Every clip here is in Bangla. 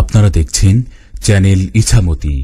আপনারা দেখছেন চ্যানেল ইছামতি।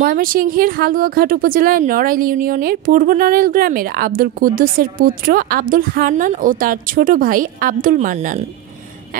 ময়মনসিংহের হালুয়াঘাট উপজেলার নড়াইল ইউনিয়নের পূর্ব নড়াইল গ্রামের আব্দুল কুদ্দুসের পুত্র আব্দুল হান্নান ও তার ছোট ভাই আব্দুল মান্নান।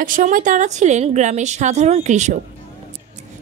এক সময় তারা ছিলেন গ্রামের সাধারণ কৃষক,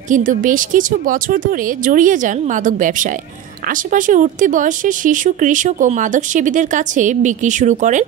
কিন্তু বেশ কিছু বছর ধরে জড়িয়ে যান মাদক ব্যবসায়। আশেপাশে উঠতি বয়সের শিশু কৃষক ও মাদক সেবীদের কাছে বিক্রি শুরু করেন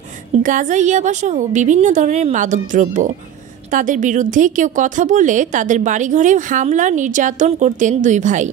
গাঁজা, ইয়াবা সহ বিভিন্ন ধরনের মাদক দ্রব্য। তাদের বিরুদ্ধে কেউ কথা বললে তাদের বাড়িঘরে হামলা, নির্যাতন করতেন দুই ভাই।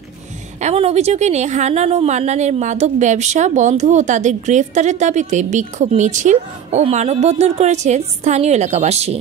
এমন অভিযোগ এনে হান্নান ও মান্নানের মাদক ব্যবসা বন্ধ ও তাদের গ্রেফতারের দাবিতে বিক্ষোভ মিছিল ও মানববন্ধন করেছেন স্থানীয় এলাকাবাসী।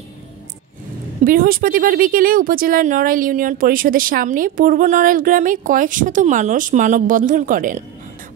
বৃহস্পতিবার বিকেলে উপজেলার নড়াইল ইউনিয়ন পরিষদের সামনে পূর্ব নড়াইল গ্রামে কয়েক শত মানুষ মানববন্ধন করেন।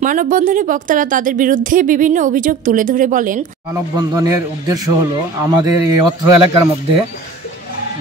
মানববন্ধনে বক্তারা তাদের বিরুদ্ধে বিভিন্ন অভিযোগ তুলে ধরে বলেন, মানববন্ধনের উদ্দেশ্য হলো আমাদের এই অত্র এলাকার মধ্যে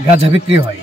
গাঁজা বিক্রি হয়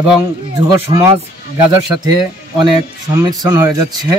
এবং যুব সমাজ গাঁজার সাথে অনেক সংমিশ্রণ হয়ে যাচ্ছে।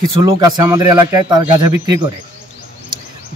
কিছু লোক আছে আমাদের এলাকায় তার গাঁজা বিক্রি করে,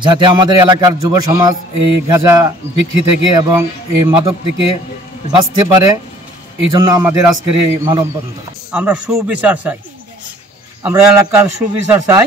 যাতে আমাদের এলাকার যুব সমাজ এই গাঁজা বিক্রি থেকে এবং এই মাদক থেকে বাঁচতে পারে, এই জন্য আমাদের আজকের এই মানববন্ধন। আমরা সুবিচার চাই, আমরা এলাকার সুবিচার চাই।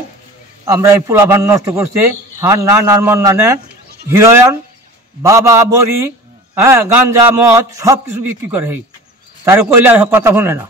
আমরা এই পোলাপান নষ্ট করছি, হান্নান আর মান্নানে হিরোইন, বাবা, বড়ি, গাঞ্জা, মদ সব কিছু বিক্রি করে। তারা কইলে কথা শুনে না,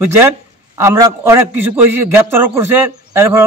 বুঝছেন। আমরা অনেক কিছু কইছি, গ্রেপ্তারও করছে, এরপর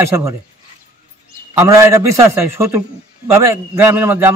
আইসা ভরে। আমরা এটা বিচার চাই সঠিকভাবে গ্রামের মধ্যে,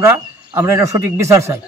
আমরা এটা সঠিক বিচার চাই।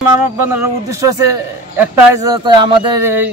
মানববন্ধনের উদ্দেশ্য হচ্ছে একটাই, যাতে আমাদের এই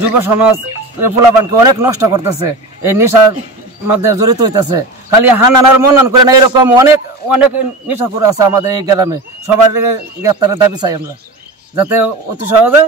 যুব সমাজ পোলাপানকে অনেক নষ্ট করতেছে, এই নেশার মধ্যে জড়িত হইতেছে। খালি হান্নান আর মান্নান করে না, এরকম অনেক অনেক নেশাখোর আছে আমাদের এই গ্রামে। সবার গ্রেপ্তারের দাবি চাই আমরা, যাতে অতি সহজে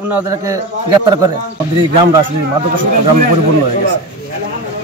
ওনাদেরকে গ্রেপ্তার করে। আমাদের এই গ্রামটা আসলে মাদকাসক্ত গ্রামে পরিপূর্ণ হয়ে গেছে।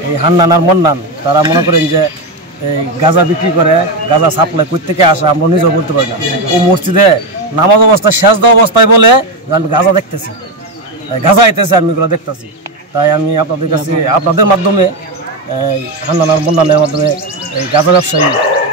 এই হান্নান আর মান্নান তারা মনে করেন যে এই গাঁজা বিক্রি করে, গাঁজা সাপ্লাই কই থেকে আসে আমরা নিজেও বলতে পারি না। ও মসজিদে নামাজ অবস্থায়, সেজদা অবস্থায় বলে আমি গাঁজা দেখতেছি, গাঁজা আইতেছে, আমি এগুলো দেখতেছি। তাই আমি আপনাদের কাছে, আপনাদের মাধ্যমে, এই হান্নান আর মান্নানের মাধ্যমে এই গাঁজা ব্যবসায়ী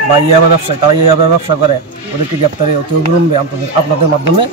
বা ইয়াবা ব্যবসায়ী, তারা ইয়াবা ব্যবসা করে, ওদেরকে গ্রেপ্তারে অতি অবিলম্বে আপনাদের মাধ্যমে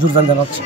জোরদার জানাচ্ছি।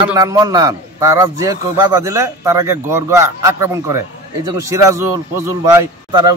হান্নান মান্নান তারা যে কেউ বাধা দিলে তারাকে গড় আক্রমণ করে। এই যেমন সিরাজুল, ফজুল ভাই, তারা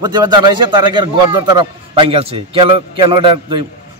প্রতিবাদ জানাইছে, তারাকে গড় তারা ভাঙ্গালছে। কেন এটা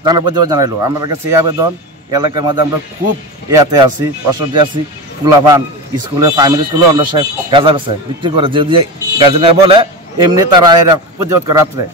জানার প্রতিবাদ জানাইলো। আমার কাছে এই আবেদন, এলাকার মধ্যে আমরা খুব ইয়াতে আছি, অসহ্যে আছি। ফুলাভান স্কুলে, প্রাইমারি স্কুলে আমরা গাঁজা বেছে বিক্রি করে, যদি গাঁজা নেই বলে এমনি তারা এরা প্রতিবাদ করে। রাত্রে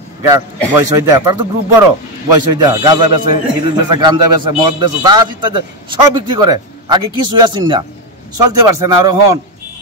বয়স হয়ে দেয়, তারা তো গ্রুপ বড়, বয়স হয়ে দেয়, গাঁজা বেছে, হিরোইন বেছে, গাঁজা বেছে, মদ বেছে, জাহাজ ইত্যাদি সব বিক্রি করে। আগে কিছুই আসেন না, চলতে পারছে না। আর হন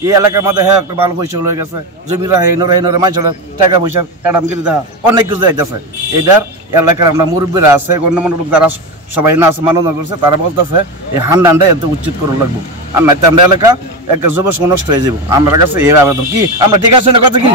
এই এলাকার মধ্যে হ্যাঁ একটা ভালো পয়সা হয়ে গেছে, জমিরা হেনরে মানুষের টাকা পয়সা কাটামগিরি দেখা অনেক কিছু যাইতেছে। এইটার এলাকার আমরা মুরব্বীরা আছে, গণ্যমান্য লোক যারা সবাই না আছে, মানব করছে, তারা বলতেছে এই হান্নানটা এত উচিত করে লাগবো। আর নাইতে আমরা এলাকা একটা যুব নষ্ট হয়ে যাবো। আমার কাছে এই আবেদন কি, আমরা ঠিক আছে না কথা কি,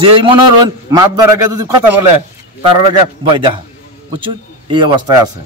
যে মনোরণ মাতবার আগে যদি কথা বলে তার আগে ভয় দেখা, বুঝছুন। এই অবস্থায় আছে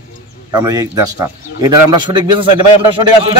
আমরা এই দেশটা, এটা আমরা সঠিক বিচার চাই ভাই, আমরা সঠিক আছি।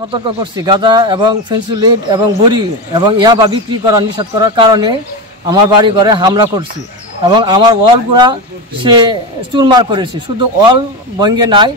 সতর্ক করছি, গাঁজা এবং ফেন্সুলিড এবং বড়ি এবং ইয়াবা বিক্রি করা নিষেধ করার কারণে আমার বাড়ি ঘরে হামলা করছি এবং আমার অলগুলা সে চুরমার করেছে। শুধু অল ভঙ্গে নাই,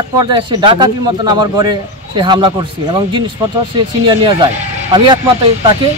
এক পর্যায়ে সে ডাকাতির মতন আমার ঘরে সে হামলা করছে এবং জিনিসপত্র সে ছিনিয়ে নিয়ে যায়। আমি একমাত্র তাকে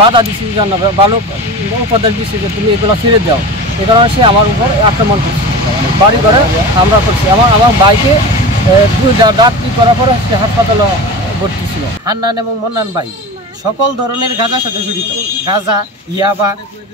বাধা দিচ্ছি, জানাবে ভালো উপদেশ দিচ্ছি যে তুমি এগুলো ফিরে দাও। এ কারণে সে আমার উপর আক্রমণ করছে, বাড়ি ঘরে হামলা করছে এবং আমার বাইকে ডাক্তি করার পরে সে হাসপাতালে ভর্তি ছিল। হান্নান এবং মান্নান ভাই সকল ধরনের গাঁজার সাথে জড়িত। গাঁজা, ইয়াবা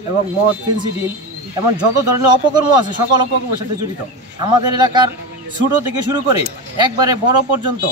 এবং মদ, ফেন্সিডিল এমন যত ধরনের অপকর্ম আছে সকল অপকর্মের সাথে জড়িত। আমাদের এলাকার ছোটো থেকে শুরু করে একবারে বড় পর্যন্ত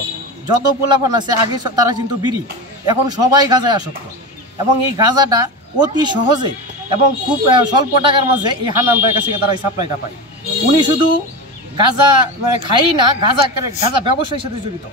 যত পোলাপান আছে, আগে তারা কিন্তু বিড়ি, এখন সবাই গাঁজায় আসক্ত। এবং এই গাঁজাটা অতি সহজে এবং খুব স্বল্প টাকার মাঝে এই হান্নান ভাইয়ের কাছে তারা এই সাপ্লাইটা পায়। উনি শুধু গাঁজা মানে খাই না, গাঁজা ব্যবসায়ীর সাথে জড়িত।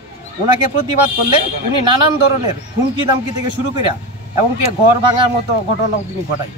ওনাকে প্রতিবাদ করলে উনি নানান ধরনের হুমকি দামকি থেকে শুরু করে এবং ঘর ভাঙার মতো ঘটনাও তিনি ঘটায়।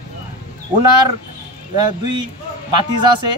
ওনার দুই ভাতিজা আছে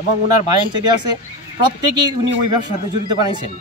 এবং ওনার ভাইয়ের আছে, প্রত্যেকেই উনি ওই ব্যবসার সাথে জড়িত বানাইছেন।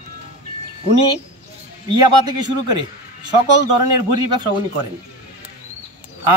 উনি ইয়াবা থেকে শুরু করে সকল ধরনের বড়ি ব্যবসা উনি করেন।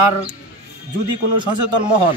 আর যদি কোনো সচেতন মহল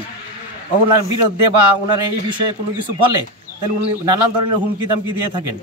ওনার বিরুদ্ধে বা ওনার এই বিষয়ে কোনো কিছু বলে, তাহলে উনি নানান ধরনের হুমকি দামকি দিয়ে থাকেন।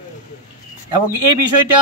এবং এই বিষয়টা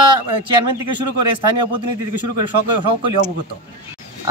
চেয়ারম্যান থেকে শুরু করে স্থানীয় প্রতিনিধি থেকে শুরু করে সকলেই অবগত।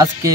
আজকে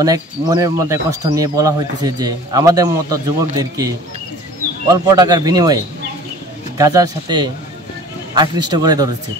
অনেক মনের মধ্যে কষ্ট নিয়ে বলা হইতেছে যে আমাদের মতো যুবকদেরকে অল্প টাকার বিনিময়ে গাঁজার সাথে আকৃষ্ট করে ধরেছে,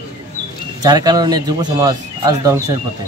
যার কারণে যুব সমাজ আজ ধ্বংসের পথে।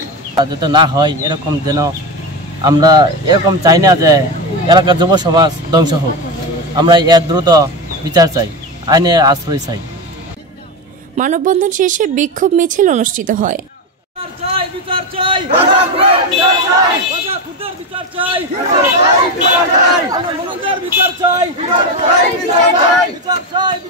যাতে না হয় এরকম, যেন আমরা এরকম চাই না যে এলাকার যুব সমাজ ধ্বংস হোক। আমরা এর দ্রুত বিচার চাই, আইনের আশ্রয় চাই। মানববন্ধন শেষে বিক্ষোভ মিছিল অনুষ্ঠিত হয়।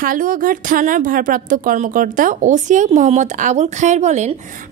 হালুয়াঘাট থানার ভারপ্রাপ্ত কর্মকর্তা ওসি মোহাম্মদ আবুল খায়ের বলেন,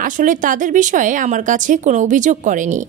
আসলে তাদের বিষয়ে আমার কাছে কোনো অভিযোগ করেনি।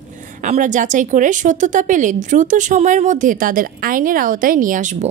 আমরা যাচাই করে সত্যতা পেলে দ্রুত সময়ের মধ্যে তাদের আইনের আওতায় নিয়ে আসব।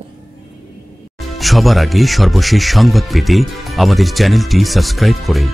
সবার আগে সর্বশেষ সংবাদ পেতে আমাদের চ্যানেলটি সাবস্ক্রাইব করে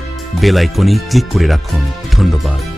বেল আইকনে ক্লিক করে রাখুন। ধন্যবাদ।